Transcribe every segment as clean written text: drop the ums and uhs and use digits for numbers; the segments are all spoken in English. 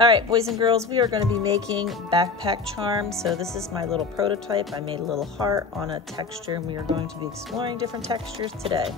All right, boys and girls, we are going to be making backpack charms. So this is my little prototype. I made a little heart on a texture, and we are going to be exploring different textures today.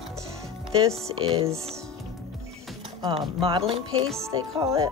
This is modeling paste, they call it.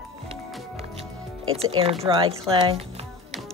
It's air dry clay.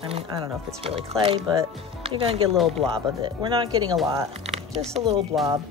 I mean, I don't know if it's really clay, but you're going to get a little blob of it. We're not getting a lot, just a little blob.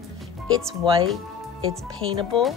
It's white, it's paintable.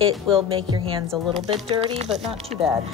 It will make your hands a little bit dirty, but not too bad.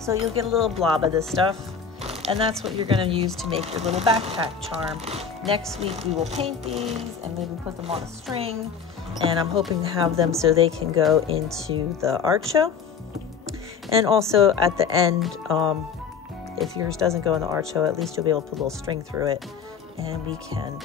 So you'll get a little blob of this stuff, and that's what you're gonna use to make your little backpack charm. Next week we will paint these and maybe put them on a string, and I'm hoping to have them so they can go into the art show. And also at the end, if yours doesn't go in the art show, at least you'll be able to put a little string through it, and we can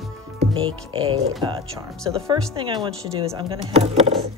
make a charm. So the first thing I want you to do is I'm gonna have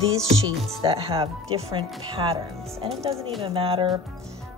these sheets that have different patterns, and it doesn't even matter.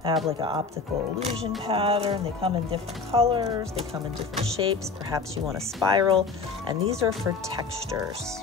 I have like an optical illusion pattern. They come in different colors, they come in different shapes. Perhaps you want a spiral, and these are for textures.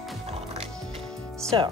So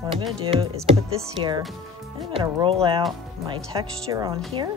what I'm gonna do is put this here, and I'm gonna roll out my texture on here.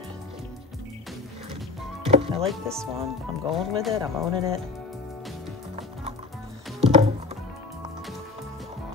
I like this one. I'm going with it, I'm owning it.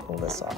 Pull this off.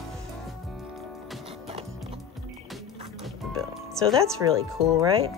Boom. So that's really cool, right?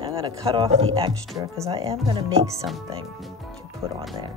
I'm gonna cut off the extra because I am gonna make something to put on there.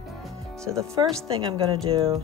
So the first thing I'm gonna do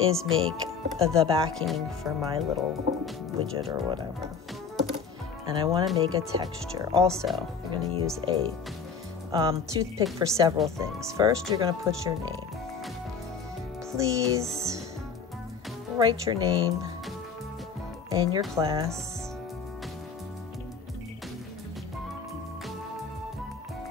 is make the backing for my little widget or whatever. And I wanna make a texture. Also, we're gonna use a toothpick for several things. First, you're gonna put your name. Please write your name and your class.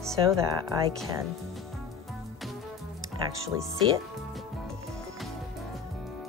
So that I can actually see it.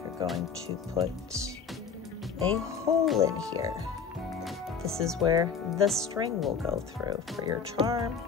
You're going to put a hole in here. This is where the string will go through for your charm.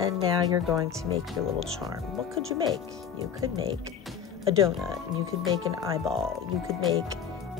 And now you're going to make your little charm. What could you make? You could make a donut, you could make an eyeball, you could make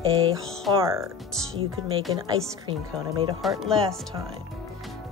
a heart, you could make an ice cream cone. I made a heart last time.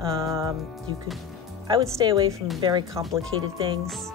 I would stay away from very complicated things.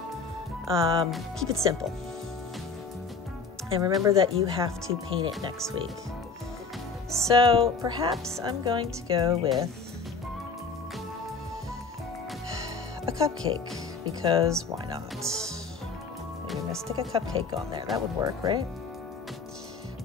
Keep it simple. And remember that you have to paint it next week. So perhaps I'm going to go with a cupcake, because why not? You're gonna stick a cupcake on there. That would work, right?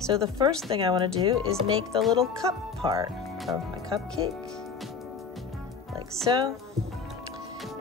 So the first thing I want to do is make the little cup part of my cupcake, like so.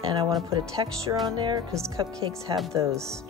And I want to put a texture on there because cupcakes have those.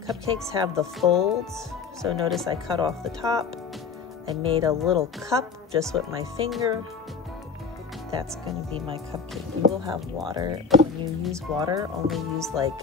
Cupcakes have the folds. So notice I cut off the top. I made a little cup just with my finger. That's going to be my cupcake. You will have water. When you use water, only use like,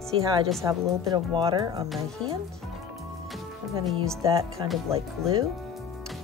see how I just have a little bit of water on my hand? I'm going to use that kind of like glue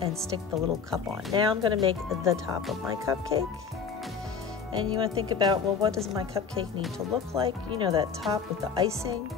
and stick the little cup on. Now I'm going to make the top of my cupcake. And you want to think about, well, what does my cupcake need to look like? You know, that top with the icing.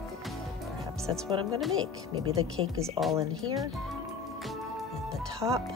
Perhaps that's what I'm going to make. Maybe the cake is all in here. And the top.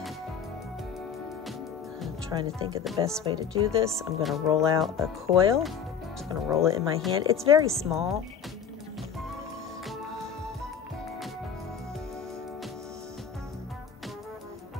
I'm trying to think of the best way to do this. I'm going to roll out a coil. I'm just going to roll it in my hand. It's very small.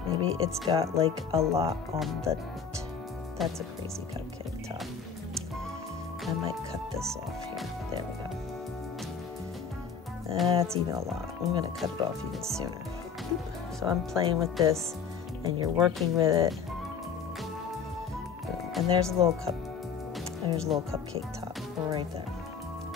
Maybe it's got like a lot on the, that's a crazy cupcake top. I might cut this off here. There we go. That's even a lot. I'm gonna cut it off even sooner. So I'm playing with this and you're working with it. And there's a little cup, there's a little cupcake top right there.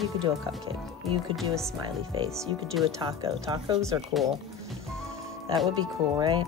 You could do a cupcake. You could do a smiley face. You could do a taco. Tacos are cool. That would be cool, right?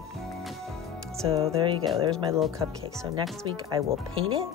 So there you go. There's my little cupcake. So next week I will paint it.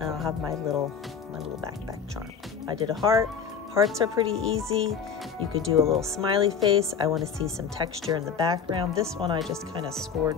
And I'll have my little backpack charm. I did a heart. Hearts are pretty easy. You could do a little smiley face. I want to see some texture in the background. This one I just kind of scored.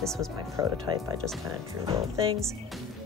This was my prototype. I just kind of drew little things.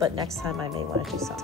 But next time I may want to do something.